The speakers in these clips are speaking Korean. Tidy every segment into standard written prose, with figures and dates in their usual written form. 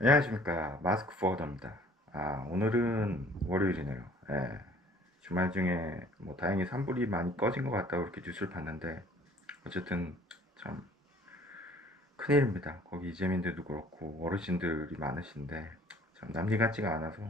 안녕하십니까. 마스크 포워더입니다. 오늘은 월요일이네요. 예, 주말 중에 뭐 다행히 산불이 많이 꺼진 것 같다고 이렇게 뉴스를 봤는데, 어쨌든 참 큰일입니다. 거기 이재민들도 그렇고 어르신들이 많으신데 참 남일 같지가 않아서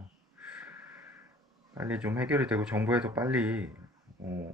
빨리 좀 해결이 되고 정부에서 빨리 어,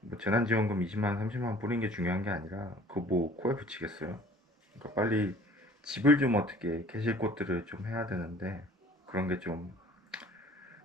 뭐 재난지원금 20만 원, 30만 원 뿌리는 게 중요한 게 아니라 그거 뭐 코에 붙이겠어요. 그러니까 빨리 집을 좀 어떻게 계실 곳들을 좀 해야 되는데 그런 게좀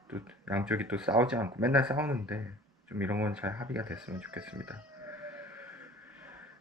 또 양쪽이 또 싸우지 않고 맨날 싸우는데 좀 이런 건 잘 합의가 됐으면 좋겠습니다.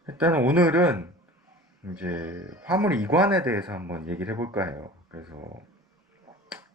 일단 오늘은 이제 화물 이관에 대해서 한번 얘기를 해볼까 해요. 그래서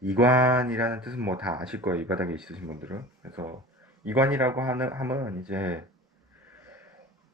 이관이라는 뜻은 뭐 다 아실 거예요. 이 바닥에 있으신 분들은. 그래서 이관이라고 하면 이제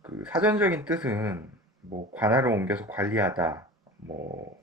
그 사전적인 뜻은 뭐 관할을 옮겨서 관리하다, 뭐,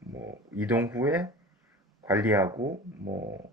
뭐 이동 후에 관리하고 뭐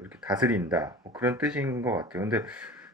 이렇게 다스린다 뭐 그런 뜻인 것 같아요. 근데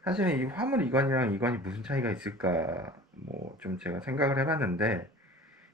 사실은 이 화물 이관이랑 이관이 무슨 차이가 있을까 뭐 좀 제가 생각을 해봤는데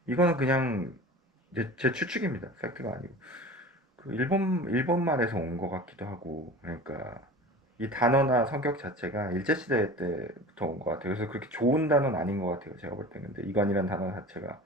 이거는 그냥 제 추측입니다. 팩트가 아니고 그 일본 말에서 온 것 같기도 하고 그러니까 이 단어나 성격 자체가 일제시대 때부터 온 것 같아요. 그래서 그렇게 좋은 단어는 아닌 것 같아요. 제가 볼 때는. 근데 이관이라는 단어 자체가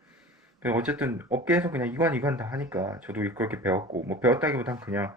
어쨌든 업계에서 그냥 이관 다 하니까 저도 그렇게 배웠고 뭐 배웠다기보단 그냥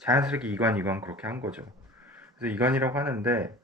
자연스럽게 이관 그렇게 한 거죠. 그래서 이관이라고 하는데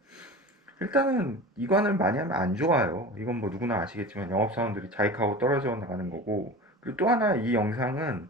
일단은 이관을 많이 하면 안 좋아요. 이건 뭐 누구나 아시겠지만 영업사원들이 자익하고 떨어져 나가는 거고 그리고 또 하나 이 영상은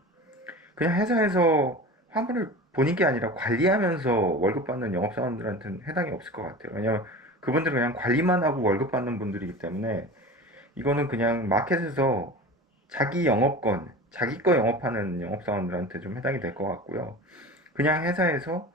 그냥 회사에서 화물을 보는 게 아니라 관리하면서 월급 받는 영업사원들한테는 해당이 없을 것 같아요. 왜냐면 그분들은 그냥 관리만 하고 월급 받는 분들이기 때문에 이거는 그냥 마켓에서 자기 영업권, 자기 거 영업하는 영업사원들한테 좀 해당이 될 것 같고요. 그냥 회사에서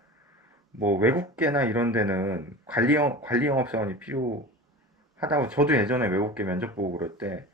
뭐 외국계나 이런 데는 관리 영업사원이 필요하다고 저도 예전에 외국계 면접 보고 그럴 때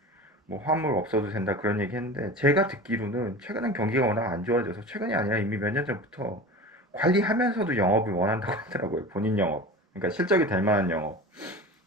뭐 화물 없어도 된다 그런 얘기 했는데 제가 듣기로는 최근엔 경기가 워낙 안 좋아져서 최근이 아니라 이미 몇 년 전부터 관리하면서도 영업을 원한다고 하더라고요. 본인 영업. 그러니까 실적이 될 만한 영업.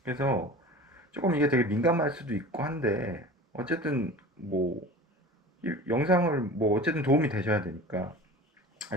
그래서 조금 이게 되게 민감할 수도 있고 한데 어쨌든 뭐 이 영상을 뭐 어쨌든 도움이 되셔야 되니까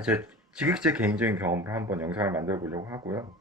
제 지극히 개인적인 경험으로 한번 영상을 만들어 보려고 하고요.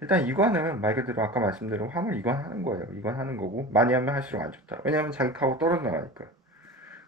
일단 이관은 말 그대로 아까 말씀드린 화물 이관하는 거예요. 이관하는 거고 많이 하면 할수록 안 좋다. 왜냐하면 자극하고 떨어져 나가니까.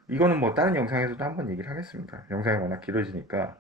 이거는 뭐 다른 영상에서도 한번 얘기를 하겠습니다. 영상이 워낙 길어지니까.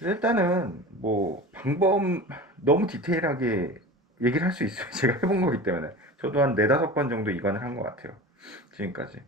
일단은 뭐 방법 너무 디테일하게 얘기를 할 수 있어요. 제가 해본 거기 때문에. 저도 한 네다섯 번 정도 이관을 한 것 같아요. 지금까지.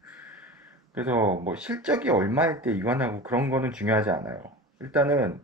그래서 뭐 실적이 얼마일 때 이관하고 그런 거는 중요하지 않아요. 일단은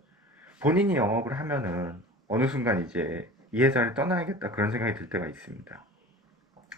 본인이 영업을 하면은 어느 순간 이제 이 회사를 떠나야겠다 그런 생각이 들 때가 있습니다.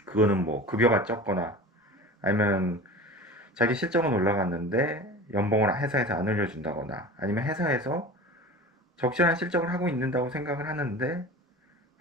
그거는 뭐 급여가 적거나 아니면 자기 실적은 올라갔는데 연봉을 회사에서 안 올려준다거나 아니면 회사에서 적절한 실적을 하고 있는다고 생각을 하는데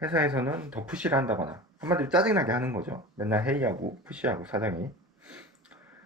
회사에서는 더 푸시를 한다거나 한마디로 짜증나게 하는 거죠. 맨날 회의하고 푸시하고 사장이.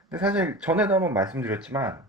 근데 사실 전에도 한번 말씀드렸지만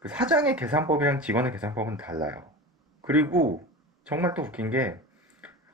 그 사장의 계산법이랑 직원의 계산법은 달라요. 그리고 정말 또 웃긴 게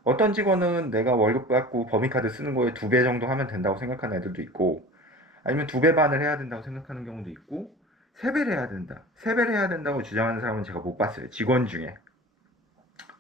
어떤 직원은 내가 월급 받고 법인카드 쓰는 거에 2배 정도 하면 된다고 생각하는 애들도 있고 아니면 2배 반을 해야 된다고 생각하는 경우도 있고 3배를 해야 된다. 3배를 해야 된다고 주장하는 사람은 제가 못 봤어요. 직원 중에.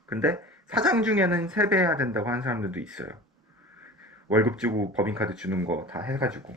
근데 사장 중에는 3배 해야 된다고 하는 사람들도 있어요. 월급 주고 법인카드 주는 거 다 해가지고.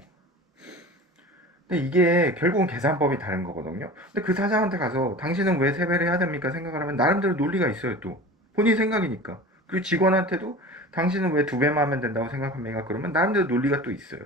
근데 이게 결국은 계산법이 다른 거거든요. 근데 그 사장한테 가서 당신은 왜 3배를 해야 됩니까 생각을 하면 나름대로 논리가 있어요 또. 본인 생각이니까. 그리고 직원한테도 당신은 왜 2배만 하면 된다고 생각합니까? 그러면 나름대로 논리가 또 있어요.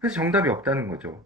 그래서 정답이 없다는 거죠.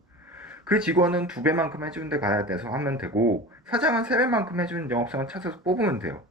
그 직원은 2배만큼 해주는 데 가야 돼서 하면 되고 사장은 3배만큼 해주는 영업사원 찾아서 뽑으면 돼요.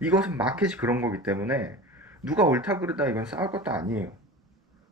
이것은 마켓이 그런 거기 때문에 누가 옳다 그르다 이건 싸울 것도 아니에요.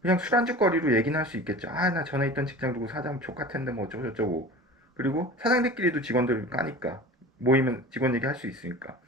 그냥 술안주거리로 얘기는 할 수 있겠죠. 아, 나 전에 있던 직장 두고 사장 족같은데 뭐 어쩌고저쩌고. 그리고 사장들끼리도 직원들 까니까 모이면 직원 얘기 할 수 있으니까.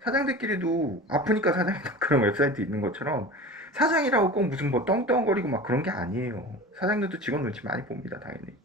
사장들끼리도 아프니까 사장이다 그런 웹사이트 있는 것처럼 사장이라고 꼭 무슨 뭐 떵떵거리고 막 그런 게 아니에요. 사장들도 직원 눈치 많이 봅니다, 당연히.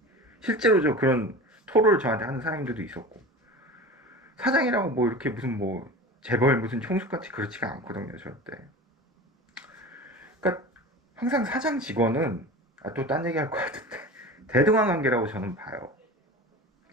실제로 저 그런 토로를 저한테 하는 사장님들도 있었고. 사장이라고 뭐 이렇게 무슨 뭐 재벌 무슨 총수같이 그렇지가 않거든요, 절대. 그러니까 항상 사장 직원은 또 딴 얘기 할 것 같은데 대등한 관계라고 저는 봐요.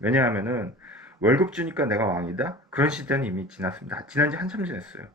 왜냐하면은 월급 주니까 내가 왕이다? 그런 시대는 이미 지났습니다. 지난 지 한참 지났어요.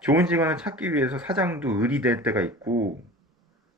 좋은 직원을 찾기 위해서 사장도 을이 될 때가 있고,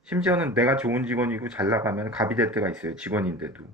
심지어는 내가 좋은 직원이고 잘 나가면 갑이 될 때가 있어요. 직원인데도.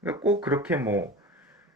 그러니까 꼭 그렇게 뭐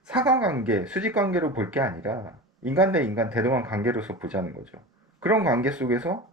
상하관계, 수직관계로 볼 게 아니라 인간 대 인간 대등한 관계로서 보자는 거죠. 그런 관계 속에서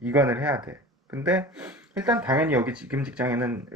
이관을 해야 돼. 근데 일단 당연히 여기 지금 직장에는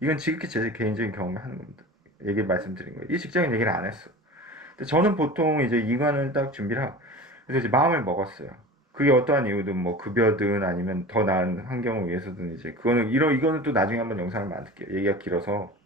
이건 지극히 제 개인적인 경험을 하는 겁니다. 얘기를 말씀드린 거예요. 이 직장인 얘기를 안 했어. 근데 저는 보통 이제 이관을 딱 준비를 하고 그래서 이제 마음을 먹었어요. 그게 어떠한 이유든 뭐 급여든 아니면 더 나은 환경을 위해서든 이제 그거는 이거는 또 나중에 한번 영상을 만들게요. 얘기가 길어서.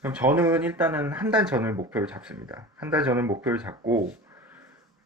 그럼 저는 일단은 한 달 전을 목표를 잡습니다. 한 달 전을 목표를 잡고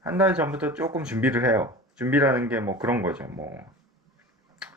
한 달 전부터 조금 준비를 해요. 준비라는 게 뭐 그런 거죠.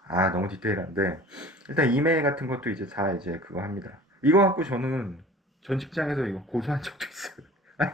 너무 디테일한데 일단 이메일 같은 것도 이제 다 이제 그거 합니다. 이거 갖고 저는 전 직장에서 이거 고소한 적도 있어요. 아니,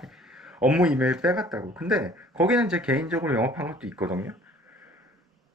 업무 이메일 빼갔다고. 근데 거기는 제 개인적으로 영업한 것도 있거든요.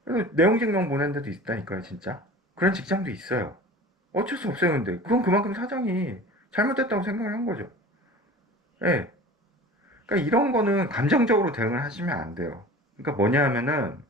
그래서 내용 증명 보낸 데도 있다니까요, 진짜. 그런 직장도 있어요. 어쩔 수 없어요, 근데. 그건 그만큼 사장이 잘못됐다고 생각을 한 거죠. 예. 네. 그러니까 이런 거는 감정적으로 대응을 하시면 안 돼요. 그러니까 뭐냐 하면은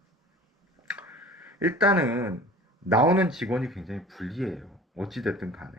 일단은 나오는 직원이 굉장히 불리해요. 어찌됐든 간에.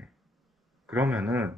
그러면은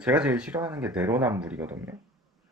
제가 제일 싫어하는 게 내로남불이거든요.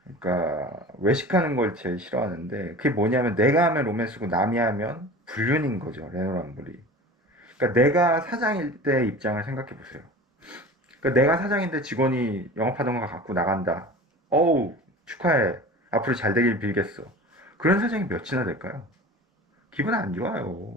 그러니까 외식하는 걸 제일 싫어하는데 그게 뭐냐면 내가 하면 로맨스고 남이 하면 불륜인 거죠. 내로남불이. 그러니까 내가 사장일 때 입장을 생각해 보세요. 그러니까 내가 사장인데 직원이 영업하던 거 갖고 나간다. 어우, 축하해. 앞으로 잘 되길 빌겠어. 그런 사장이 몇이나 될까요? 기분 안 좋아요.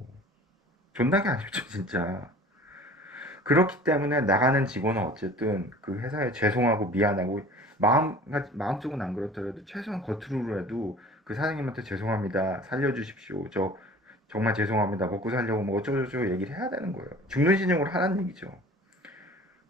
존나게 안 좋죠, 진짜. 그렇기 때문에 나가는 직원은 어쨌든 그 회사에 죄송하고 미안하고 마음쪽은 안 그렇더라도 최소한 겉으로라도 그 사장님한테 죄송합니다. 살려주십시오. 저 정말 죄송합니다. 먹고 살려고 뭐 어쩌고저쩌고 얘기를 해야 되는 거예요. 죽는 신용으로 하라는 얘기죠.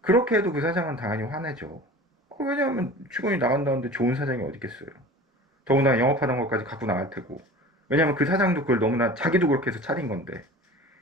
그렇게 해도 그 사장은 당연히 화내죠. 왜냐하면 직원이 나간다는데 좋은 사장이 어디 있겠어요. 더구나 영업하던 것까지 갖고 나갈 테고. 왜냐하면 그 사장도 그걸 너무나 자기도 그렇게 해서 차린 건데.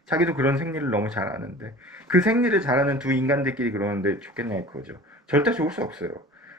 자기도 그런 생리를 너무 잘 아는데 그 생리를 잘하는 두 인간들끼리 그러는데 좋겠냐 그거죠. 절대 좋을 수 없어요.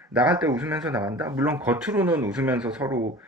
나갈 때 웃으면서 나간다? 물론 겉으로는 웃으면서 서로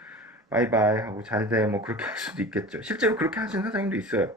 바이바이 하고 잘돼 뭐 그렇게 할 수도 있겠죠. 실제로 그렇게 하신 사장님도 있어요.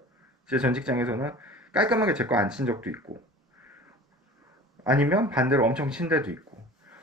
제 전 직장에서는 깔끔하게 제 거 안 친 적도 있고 아니면 반대로 엄청 친 데도 있고.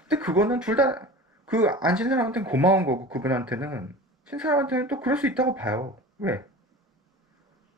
근데 그거는 둘 다 그 안 친 사람한테는 고마운 거고 그분한테는 친 사람한테는 또 그럴 수 있다고 봐요. 왜?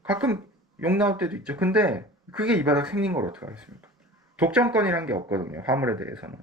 가끔 욕 나올 때도 있죠. 근데 그게 이 바닥 생긴 걸 어떻게 하겠습니까? 독점권이란 게 없거든요. 화물에 대해서는.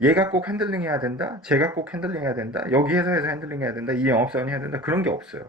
얘가 꼭 핸들링 해야 된다. 제가 꼭 핸들링 해야 된다. 여기 회사에서 핸들링 해야 된다. 이 영업사원이 해야 된다. 그런 게 없어요.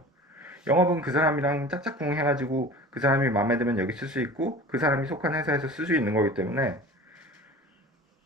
영업은 그 사람이랑 짝짝꿍 해가지고 그 사람이 마음에 들면 여기 쓸 수 있고 그 사람이 속한 회사에서 쓸 수 있는 거기 때문에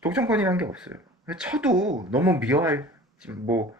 독점권이란 게 없어요. 쳐도 너무 미워할 뭐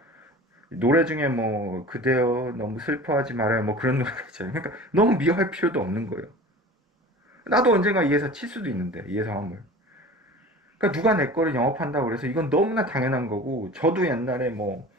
노래 중에 뭐 그대여 너무 슬퍼하지 말아요 뭐 그런 노래가 있잖아요. 그러니까 너무 미워할 필요도 없는 거예요. 나도 언젠가 이 회사 칠 수도 있는데 이 회사 화물. 그러니까 누가 내 거를 영업한다고 그래서 이건 너무나 당연한 거고 저도 옛날에 뭐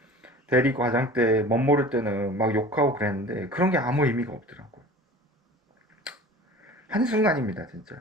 대리 과장 때 멋모를 때는 막 욕하고 그랬는데 그런 게 아무 의미가 없더라고요. 한순간입니다 진짜.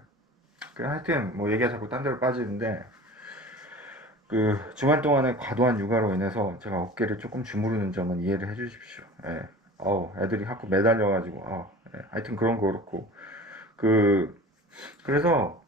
하여튼 뭐 얘기가 자꾸 딴 데로 빠지는데 주말 동안에 과도한 육아로 인해서 제가 어깨를 조금 주무르는 점은 이해를 해 주십시오. 예. 애들이 자꾸 매달려가지고 하여튼 그런 거 그렇고 그래서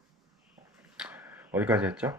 어디까지 했죠?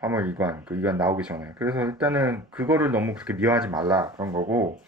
화물 이관, 이관 나오기 전에. 그래서 일단은 그거를 너무 그렇게 미워하지 말라 그런 거고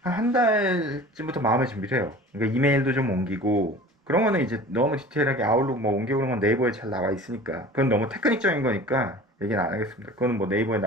한 달쯤부터 마음의 준비를 해요. 그러니까 이메일도 좀 옮기고 그런 거는 이제 너무 디테일하게 아웃룩 뭐 옮기고 그런 건 네이버에 잘 나와 있으니까 그건 너무 테크닉적인 거니까 얘기는 안 하겠습니다. 그거는 뭐 네이버에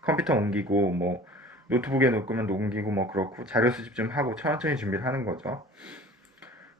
컴퓨터 옮기고 뭐 노트북에 놓으면 옮기고 뭐 그렇고 자료 수집 좀 하고 천천히 준비를 하는 거죠.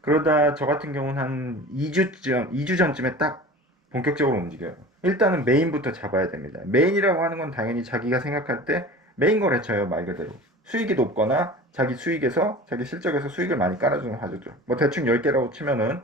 그러다 저 같은 경우는 한 2주 전쯤에 딱 본격적으로 움직여요. 일단은 메인부터 잡아야 됩니다. 메인이라고 하는 건 당연히 자기가 생각할 때 메인 거래처예요, 말 그대로. 수익이 높거나 자기 수익에서, 자기 실적에서 수익을 많이 깔아주는 하죠. 뭐 대충 10개라고 치면은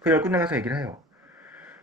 그 10군데가서 얘기를 해요.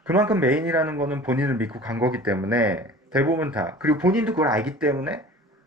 그만큼 메인이라는 거는 본인을 믿고 간 거기 때문에 대부분 다, 그리고 본인도 그걸 알기 때문에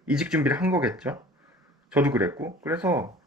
이직 준비를 한 거겠죠. 저도 그랬고. 그래서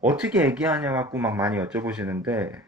어떻게 얘기하냐 갖고 막 많이 여쭤보시는데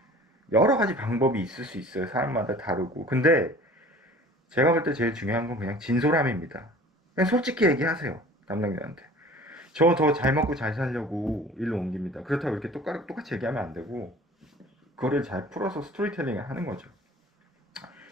여러 가지 방법이 있을 수 있어요. 사람마다 다르고. 근데 제가 볼 때 제일 중요한 건 그냥 진솔함입니다. 그냥 솔직히 얘기하세요. 담당자한테. 저 더 잘 먹고 잘 살려고 일로 옮깁니다. 그렇다고 이렇게 똑같이 얘기하면 안 되고, 그거를 잘 풀어서 스토리텔링을 하는 거죠.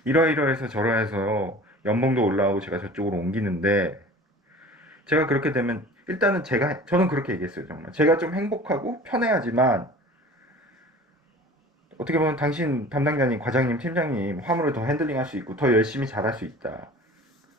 이러이러해서 저러해서 연봉도 올라오고 제가 저쪽으로 옮기는데, 제가 그렇게 되면 일단은 저는 그렇게 얘기했어요. 정말 제가 좀 행복하고 편해야지만, 어떻게 보면 당신 담당자님, 과장님, 팀장님 화물을 더 핸들링할 수 있고 더 열심히 잘할 수 있다.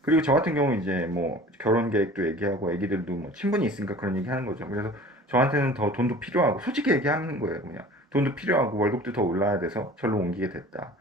그리고 저 같은 경우는 이제 뭐 결혼 계획도 얘기하고 애기들도 뭐 친분이 있으니까 그런 얘기 하는 거죠. 그래서 저한테는 더 돈도 필요하고 솔직히 얘기하는 거예요. 그냥 돈도 필요하고 월급도 더 올라야 돼서 절로 옮기게 됐다.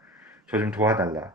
저 좀 도와달라.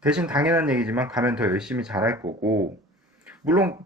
대신 당연한 얘기지만 가면 더 열심히 잘할 거고, 물론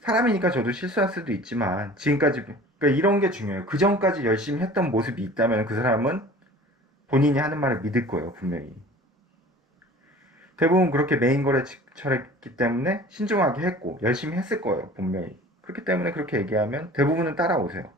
사람이니까 저도 실수할 수도 있지만 지금까지, 그러니까 이런 게 중요해요. 그 전까지 열심히 했던 모습이 있다면 그 사람은 본인이 하는 말을 믿을 거예요, 분명히. 대부분 그렇게 메인 거래 처했기 때문에 신중하게 했고 열심히 했을 거예요, 분명히. 그렇기 때문에 그렇게 얘기하면 대부분은 따라오세요.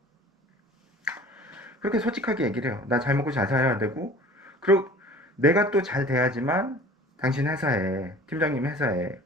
그렇게 솔직하게 얘기를 해요. 나 잘 먹고 잘 살아야 되고, 그리고 내가 또 잘 돼야지만 당신 회사에, 팀장님 회사에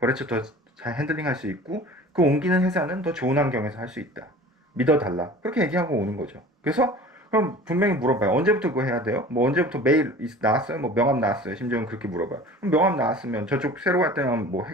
거래처 더 잘 핸들링 할 수 있고, 그 옮기는 회사는 더 좋은 환경에서 할 수 있다. 믿어달라. 그렇게 얘기하고 오는 거죠. 그래서 그럼 분명히 물어봐요. 언제부터 그거 해야 돼요? 뭐 언제부터 메일 나왔어요? 뭐 명함 나왔어요? 심지어는 그렇게 물어봐요. 그럼 명함 나왔으면 저쪽 새로 갈 때는 뭐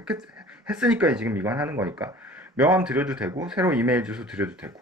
했으니까 지금 이건 하는 거니까 명함 드려도 되고 새로 이메일 주소 드려도 되고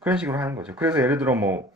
그런 식으로 하는 거죠. 그래서 예를 들어 뭐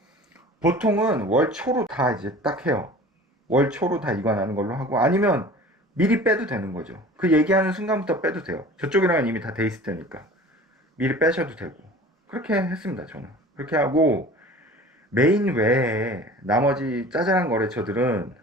보통은 월 초로 다 이제 딱 해요. 월 초로 다 이관하는 걸로 하고, 아니면 미리 빼도 되는 거죠. 그 얘기하는 순간부터 빼도 돼요. 저쪽이랑은 이미 다 돼 있을 테니까 미리 빼셔도 되고. 그렇게 했습니다. 저는 그렇게 하고, 메인 외에 나머지 짜잘한 거래처들은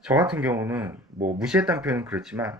저 같은 경우는 뭐 무시했다는 표현은 그렇지만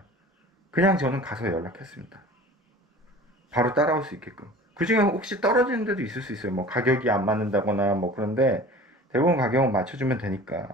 그냥 저는 가서 연락했습니다. 바로 따라올 수 있게끔. 그 중에 혹시 떨어지는 데도 있을 수 있어요. 뭐 가격이 안 맞는다거나 뭐 그런데 대부분 가격은 맞춰주면 되니까.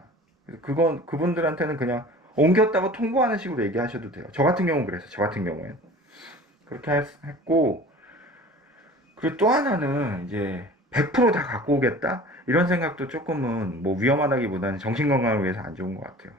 그건 그분들한테는 그냥 옮겼다고 통보하는 식으로 얘기하셔도 돼요. 저 같은 경우는 그래서 저 같은 경우엔 그렇게 했고, 그리고 또 하나는 이제 100%다 갖고 오겠다 이런 생각도 조금은 뭐 위험하다기보다는 정신 건강을 위해서 안 좋은 것 같아요.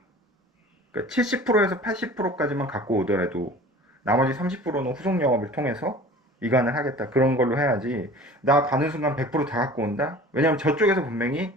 그러니까 70%에서 80%까지만 갖고 오더라도 나머지 30%는 후속 영업을 통해서 이관을 하겠다. 그런 걸로 해야지. 나 가는 순간 100%다 갖고 온다? 왜냐면 저쪽에서 분명히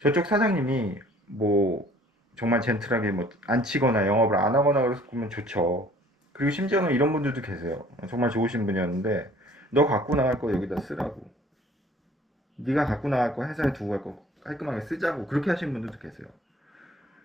저쪽 사장님이 뭐 정말 젠틀하게 뭐 안 치거나 영업을 안 하거나 그러면 좋죠. 그리고 심지어는 이런 분들도 계세요. 정말 좋으신 분이었는데 너 갖고 나갈 거 여기다 쓰라고. 네가 갖고 나갈 거 회사에 두고 갈 거 깔끔하게 쓰자고. 그렇게 하시는 분들도 계세요.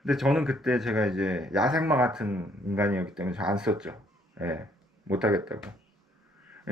근데 저는 그때 제가 이제 야생마 같은 인간이었기 때문에 저 안 썼죠. 예, 못하겠다고.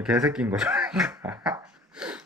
개새끼인 거죠.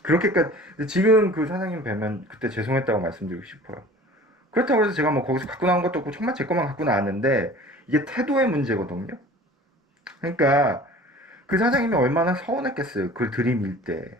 그렇게까지. 지금 그 사장님 뵈면 그때 죄송했다고 말씀드리고 싶어요. 그렇다고 해서 제가 뭐 거기서 갖고 나온 것도 없고 정말 제 것만 갖고 나왔는데 이게 태도의 문제거든요. 그러니까 그 사장님이 얼마나 서운했겠어요. 그걸 들이밀 때.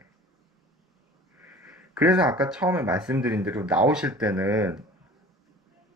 그래서 아까 처음에 말씀드린 대로 나오실 때는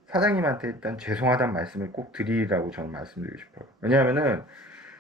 사장님한테 일단 죄송하다는 말씀을 꼭 드리라고 저는 말씀드리고 싶어요. 왜냐하면은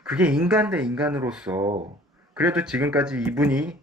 그게 인간 대 인간으로서 그래도 지금까지 이분이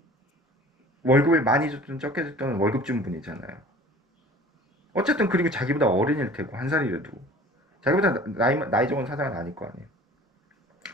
월급을 많이 줬든 적게 줬든 월급 준 분이잖아요. 어쨌든 그리고 자기보다 어린일 테고 한 살이라도 자기보다 나이 적은 사장은 아닐 거 아니에요.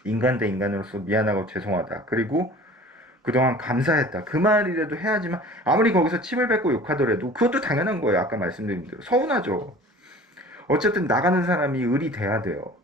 인간 대 인간으로서 미안하고 죄송하다. 그리고 그동안 감사했다. 그 말이라도 해야지만 아무리 거기서 침을 뱉고 욕하더라도 그것도 당연한 거예요. 아까 말씀드린 대로 서운하죠. 어쨌든 나가는 사람이 을이 돼야 돼요.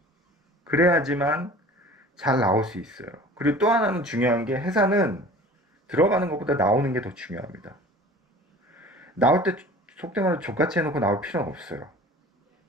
그래야지만 잘 나올 수 있어요. 그리고 또 하나는 중요한 게 회사는 들어가는 것보다 나오는 게 더 중요합니다. 나올 때 속된 말로 족같이 해놓고 나올 필요는 없어요.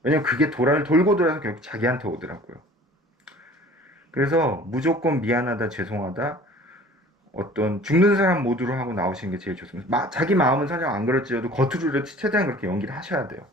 왜냐면 그게 돌고 돌아서 결국 자기한테 오더라고요. 그래서 무조건 미안하다, 죄송하다, 어떤 죽는 사람 모드로 하고 나오시는 게 제일 좋습니다. 자기 마음은 사실 안 그럴지라도 겉으로 최대한 그렇게 연기를 하셔야 돼요.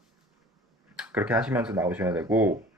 그렇게 하시면서 나오셔야 되고,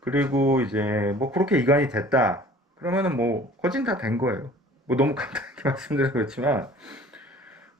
그리고 이제 뭐 그렇게 이관이 됐다. 그러면은 뭐 거진 다 된 거예요. 뭐 너무 간단하게 말씀드려서 그렇지만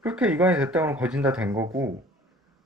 그렇게 이관이 됐다 그러면 거진 다 된 거고,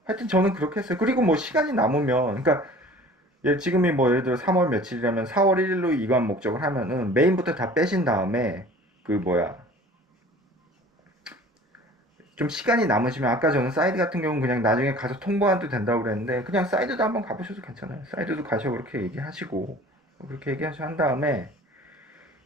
하여튼 저는 그렇게 했어요. 그리고 뭐 시간이 남으면, 그러니까 지금이 뭐 예를 들어 3월 며칠이라면 4월 1일로 이관 목적을 하면은 메인부터 다 빼신 다음에 그 뭐야 좀 시간이 남으시면 아까 저는 사이드 같은 경우는 그냥 나중에 가서 통보해도 된다고 그랬는데 그냥 사이드도 한번 가보셔도 괜찮아요. 사이드도 가셔 그렇게 얘기하시고 그렇게 얘기하셔 한 다음에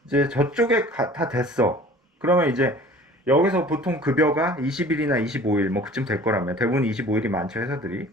이제 저쪽에 다 됐어. 그러면 이제 여기서 보통 급여가 20일이나 25일 뭐 그쯤 될 거라면 대부분 25일이 많죠 회사들이.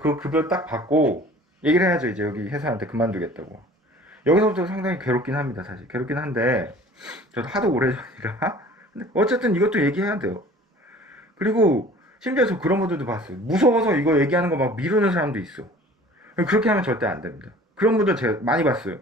그 급여 딱 받고 얘기를 해야죠. 이제 여기 회사한테 그만두겠다고. 여기서부터 상당히 괴롭긴 합니다. 사실 괴롭긴 한데 저도 하도 오래전이라 근데 어쨌든 이것도 얘기해야 돼요. 그리고 심지어 저 그런 분들도 봤어요. 무서워서 이거 얘기하는 거 막 미루는 사람도 있어. 그렇게 하면 절대 안 됩니다. 그런 분들 제가 많이 봤어요.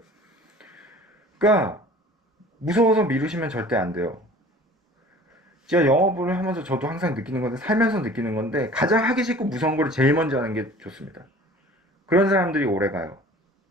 그러니까 무서워서 미루시면 절대 안 돼요. 제가 영업을 하면서 저도 항상 느끼는 건데 살면서 느끼는 건데 가장 하기 싫고 무서운 거를 제일 먼저 하는 게 좋습니다. 그런 사람들이 오래 가요.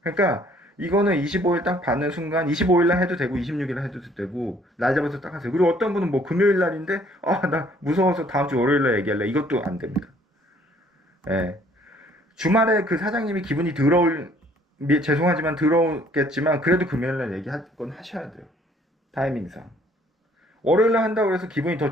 그러니까 이거는 25일 딱 받는 순간 25일 날 해도 되고 26일 날 해도 되고 날 잡아서 딱 하세요. 그리고 어떤 분은 뭐 금요일 날인데 나 무서워서 다음 주 월요일 날 얘기할래. 이것도 안 됩니다. 예. 주말에 그 사장님이 기분이 더러울 죄송하지만 더러웠겠지만 그래도 금요일 날 얘기할 건 하셔야 돼요. 타이밍상. 월요일 날 한다고 해서 기분이 더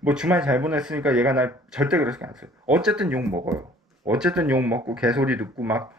뭐 주말 잘 보냈으니까 얘가 날 절대 그러지 않았어요. 어쨌든 욕 먹어요. 어쨌든 욕 먹고 개소리 듣고 막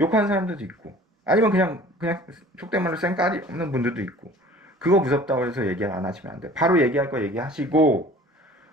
욕하는 사람들도 있고 아니면 그냥 속된 말로 쌩까리 없는 분들도 있고 그거 무섭다고 해서 얘기 안 하시면 안 돼요. 바로 얘기할 거 얘기하시고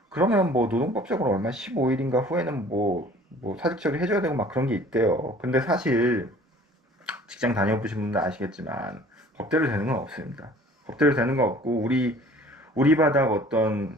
그러면 뭐 노동법적으로 얼마 15일인가 후에는 뭐 사직 처리 해줘야 되고 막 그런 게 있대요. 근데 사실 직장 다녀보신 분들 아시겠지만 법대로 되는 건 없습니다. 법대로 되는 거 없고 우리 바닥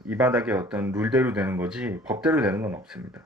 이 바닥의 어떤 룰대로 되는 거지 법대로 되는 건 없습니다.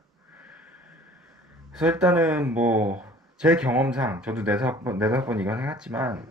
그래서 일단은 뭐 제 경험상 저도 네다섯 번 이건 해봤지만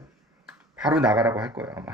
바로 나가라고 할 거예요 아마.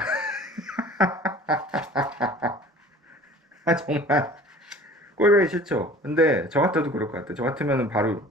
정말 꼴보기 싫죠. 근데 저 같아도 그럴 것 같아요. 저 같으면 바로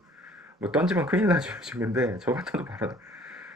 뭐 던지면 큰일 나죠. 근데 저 같아도 바로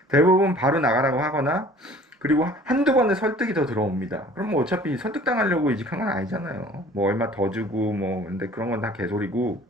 대부분 바로 나가라고 하거나 그리고 한두 번의 설득이 더 들어옵니다. 그럼 뭐 어차피 설득당하려고 이직한 건 아니잖아요. 뭐 얼마 더 주고 뭐 근데 그런 건 다 개소리고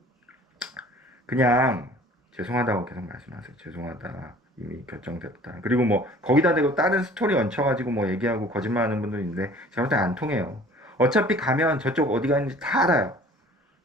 그냥 죄송하다고 계속 말씀하세요. 죄송하다. 이미 결정됐다. 그리고 뭐 거기다 대고 다른 스토리 얹혀가지고 뭐 얘기하고 거짓말하는 분도 있는데 제가 볼 때 안 통해요. 어차피 가면 저쪽 어디 가는지 다 알아요.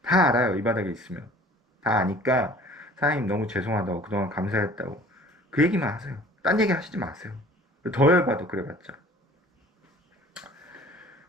다 알아요. 이 바닥에 있으면. 다 아니까 사장님 너무 죄송하다고 그동안 감사했다고 그 얘기만 하세요. 딴 얘기 하시지 마세요. 더 열받아 그래봤자.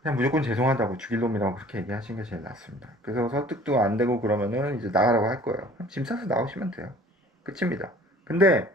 그냥 무조건 죄송하다고 죽일 놈이라고 그렇게 얘기하시는 게 제일 낫습니다. 그래서 설득도 안 되고 그러면은 이제 나가라고 할 거예요. 그럼 짐 싸서 나오시면 돼요. 끝입니다. 근데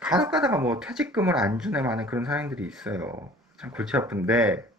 간혹 가다가 뭐 퇴직금을 안 주네 마는 그런 상황들이 있어요. 참 골치 아픈데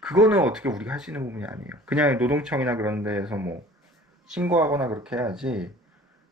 그거는 어떻게 우리가 할 수 있는 부분이 아니에요. 그냥 노동청이나 그런 데에서 뭐 신고하거나 그렇게 해야지.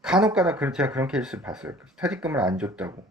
간혹 가다 제가 그런 케이스를 봤어요. 퇴직금을 안 줬다고.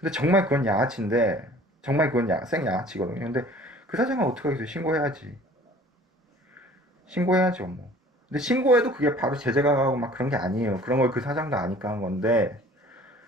근데 정말 그건 양아치인데 정말 그건 생 양아치거든요. 근데 그 사장은 어떻게 하겠어요? 신고해야지. 신고해야죠 뭐. 근데 신고해도 그게 바로 제재가 가고 막 그런 게 아니에요. 그런 걸 그 사장도 아니까 한 건데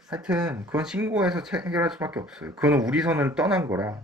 하여튼 그건 신고해서 해결할 수밖에 없어요. 그거는 우리 선을 떠난 거라.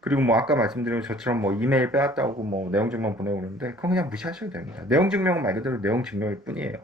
그리고 뭐 아까 말씀드린 저처럼 뭐 이메일 빼앗다고 뭐 내용 증명 보내고 그러는데 그건 그냥 무시하셔도 됩니다. 내용 증명은 말 그대로 내용 증명일 뿐이에요.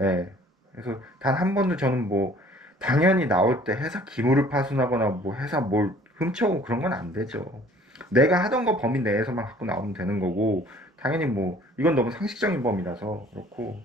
예. 그래서 단 한 번도 저는 뭐 당연히 나올 때 회사 기물을 파손하거나 뭐 회사 뭘 훔쳐오고 그런 건 안 되죠. 내가 하던 거 범위 내에서만 갖고 나오면 되는 거고 당연히 뭐 이건 너무 상식적인 범위라서 그렇고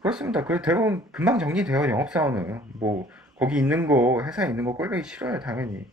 그렇습니다. 그 대부분 금방 정리돼요. 영업사원은 뭐 거기 있는 거 회사에 있는 거 꼴보기 싫어요 당연히.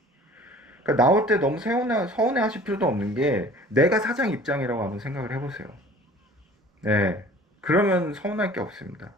그러니까 나올 때 너무 서운해 하실 필요도 없는 게 내가 사장 입장이라고 한번 생각을 해보세요. 네. 그러면 서운할 게 없습니다.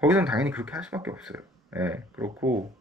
거기서는 당연히 그렇게 할 수밖에 없어요. 네. 그렇고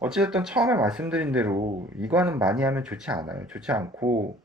어찌됐든 처음에 말씀드린 대로 이거는 많이 하면 좋지 않아요. 좋지 않고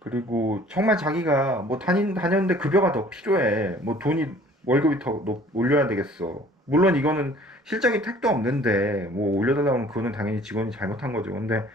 그리고 정말 자기가 뭐 다녔는데 급여가 더 필요해. 뭐 돈이 월급이 더 올려야 되겠어. 물론 이거는 실적이 택도 없는데 뭐 올려달라고 하면 그거는 당연히 직원이 잘못한 거죠. 근데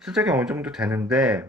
실적이 어느 정도 되는데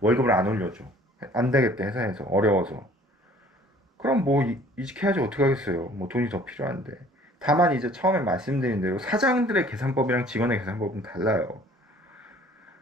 월급을 안 올려줘. 안 되겠대 회사에서 어려워서. 그럼 뭐 이직해야지 어떻게 하겠어요. 뭐 돈이 더 필요한데. 다만 이제 처음에 말씀드린 대로 사장들의 계산법이랑 직원의 계산법은 달라요.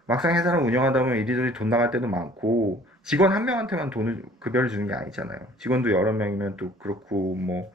막상 회사를 운영하다 보면 이리저리 돈 나갈 때도 많고 직원 한 명한테만 돈을 급여를 주는 게 아니잖아요. 직원도 여러 명이면 또 그렇고 뭐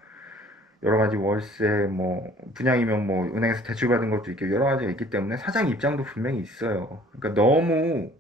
여러 가지 월세 뭐 분양이면 뭐 은행에서 대출 받은 것도 있고 여러 가지가 있기 때문에 사장 입장도 분명히 있어요. 그러니까 너무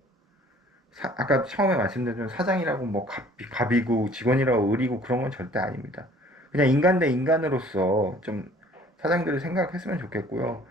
아까 처음에 말씀드린 사장이라고 뭐 갑이고 직원이라고 을이고 그런 건 절대 아닙니다. 그냥 인간 대 인간으로서 좀 사장들을 생각했으면 좋겠고요.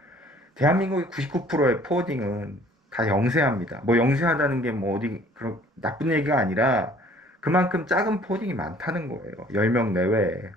대한민국의 99%의 포워딩은 다 영세합니다. 뭐 영세하다는 게 뭐 어디 그런 나쁜 얘기가 아니라 그만큼 작은 포워딩이 많다는 거예요. 10명 내외에.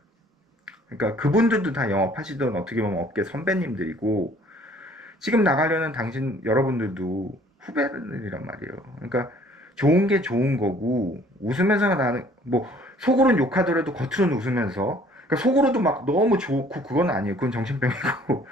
그러니까 그분들도 다 영업하시던 어떻게 보면 업계 선배님들이고 지금 나가려는 당신 여러분들도 후배들이란 말이에요. 그러니까 좋은 게 좋은 거고 웃으면서 나는 뭐 속으로는 욕하더라도 겉으로는 웃으면서 그러니까 속으로도 막 너무 좋고 그건 아니에요. 그건 정신병이고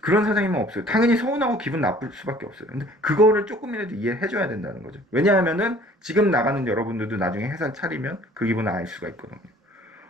그런 사장님은 없어요. 당연히 서운하고 기분 나쁠 수밖에 없어요. 근데 그거를 조금이라도 이해해줘야 된다는 거죠. 왜냐하면은 지금 나가는 여러분들도 나중에 회사 차리면 그 기분을 알 수가 있거든요.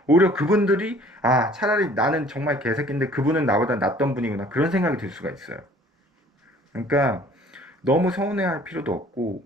오히려 그분들이 아 차라리 나는 정말 개새끼인데 그분은 나보다 낫던 분이구나 그런 생각이 들 수가 있어요. 그러니까 너무 서운해할 필요도 없고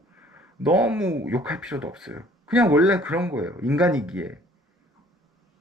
너무 욕할 필요도 없어요. 그냥 원래 그런 거예요. 인간이기에.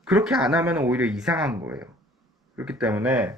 그렇게 안 하면 오히려 이상한 거예요. 그렇기 때문에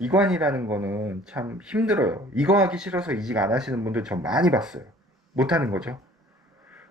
이관이라는 거는 참 힘들어요. 이거 하기 싫어서 이직 안 하시는 분들 전 많이 봤어요. 못하는 거죠.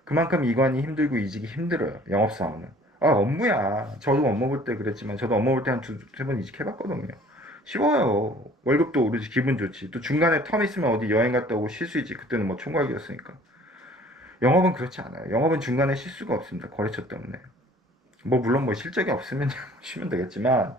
그만큼 이관이 힘들고 이직이 힘들어요. 영업사원은. 아, 업무야. 저도 업무 볼 때 그랬지만 저도 업무 볼 때 한 두세 번 이직해봤거든요. 쉬워요. 월급도 오르지 기분 좋지. 또 중간에 텀 있으면 어디 여행 갔다 오고 쉴 수 있지. 그때는 뭐 총각이었으니까. 영업은 그렇지 않아요. 영업은 중간에 쉴 수가 없습니다. 거래처 때문에. 뭐 물론 뭐 실적이 없으면 쉬면 되겠지만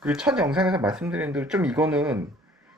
그리고 첫 영상에서 말씀드린 대로 좀 이거는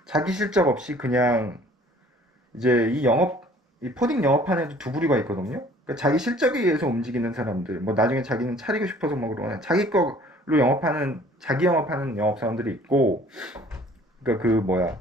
자기 실적 없이 그냥 이제 이 포딩 영업판에도 두 부류가 있거든요. 그러니까 자기 실적에 의해서 움직이는 사람들, 뭐 나중에 자기는 차리고 싶어서 뭐 그러나 자기 거로 자기 영업하는 영업사원들이 있고, 그러니까 그 뭐야,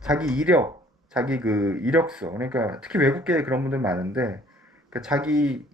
자기 이력, 자기 그 이력서, 그러니까 특히 외국계에 그런 분들 많은데, 그러니까 자기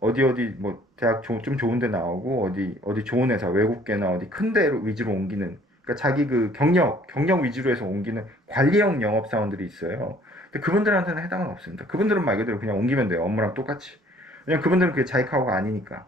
어디 뭐 대학 좀 좋은 데 나오고 어디 좋은 회사 외국계나 어디 큰 데 위주로 옮기는 그러니까 자기 그 경력 위주로 해서 옮기는 관리형 영업사원들이 있어요. 근데 그분들한테는 해당은 없습니다. 그분들은 말 그대로 그냥 옮기면 돼요. 업무랑 똑같이. 왜냐면 그분들은 그게 자기 카우가 아니니까.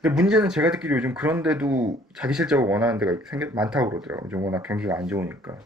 근데 문제는 제가 듣기로 요즘 그런데도 자기 실적을 원하는 데가 많다고 그러더라고요. 요즘 워낙 경기가 안 좋으니까.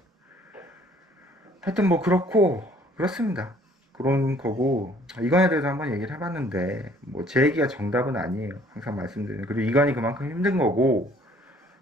하여튼 뭐 그렇고 그렇습니다. 그런 거고 이관에 대해서 한번 얘기를 해봤는데 뭐 제 얘기가 정답은 아니에요. 항상 말씀드리는 그리고 이관이 그만큼 힘든 거고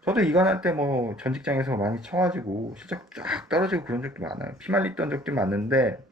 저도 이관할 때 뭐 전 직장에서 많이 쳐가지고 실적 쫙 떨어지고 그런 적도 많아요. 피말리던 적도 많은데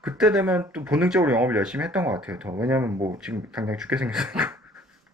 그때 되면 또 본능적으로 영업을 열심히 했던 것 같아요. 더 왜냐면 뭐 지금 당장 죽게 생겼으니까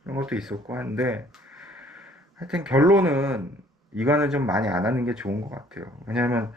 그런 것도 있었고 한데 하여튼 결론은 이관을 좀 많이 안 하는 게 좋은 것 같아요. 왜냐면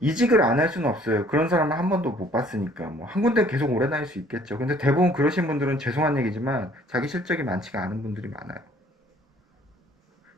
이직을 안 할 수는 없어요. 그런 사람은 한 번도 못 봤으니까. 뭐, 한 군데 계속 오래 다닐 수 있겠죠. 근데 대부분 그러신 분들은 죄송한 얘기지만 자기 실적이 많지가 않은 분들이 많아요.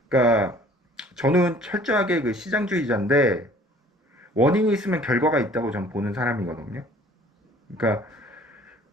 그러니까 저는 철저하게 그 시장주의자인데 원인이 있으면 결과가 있다고 전 보는 사람이거든요. 그러니까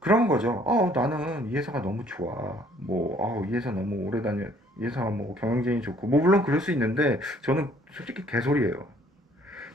그런 거죠. 나는 이 회사가 너무 좋아. 뭐, 이 회사 너무 오래 다녀. 이 회사가 뭐 경영진이 좋고. 뭐, 물론 그럴 수 있는데 저는 솔직히 개소리예요.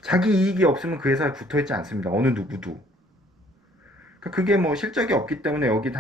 자기 이익이 없으면 그 회사에 붙어 있지 않습니다. 어느 누구도. 그러니까 그게 뭐 실적이 없기 때문에 여기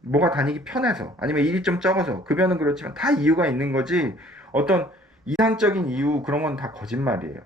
뭐가 다니기 편해서, 아니면 일이 좀 적어서, 급여는 그렇지만 다 이유가 있는 거지, 어떤 이상적인 이유, 그런 건 다 거짓말이에요.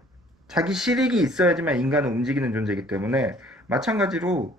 자기 실익이 있어야지만 인간은 움직이는 존재이기 때문에, 마찬가지로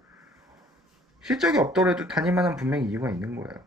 실적이 없더라도 다닐 만한 분명히 이유가 있는 거예요.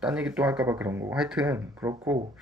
딴 얘기 또 할까봐 그런 거고. 하여튼, 그렇고,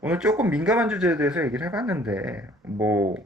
오늘 조금 민감한 주제에 대해서 얘기를 해봤는데, 뭐,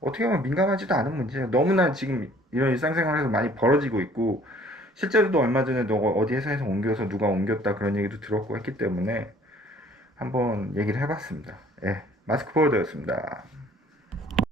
어떻게 보면 민감하지도 않은 문제예요. 너무나 지금 이런 일상생활에서 많이 벌어지고 있고, 실제로도 얼마 전에 너가 어디 회사에서 옮겨서 누가 옮겼다 그런 얘기도 들었고 했기 때문에 한번 얘기를 해봤습니다. 예, 마스크 포워드였습니다.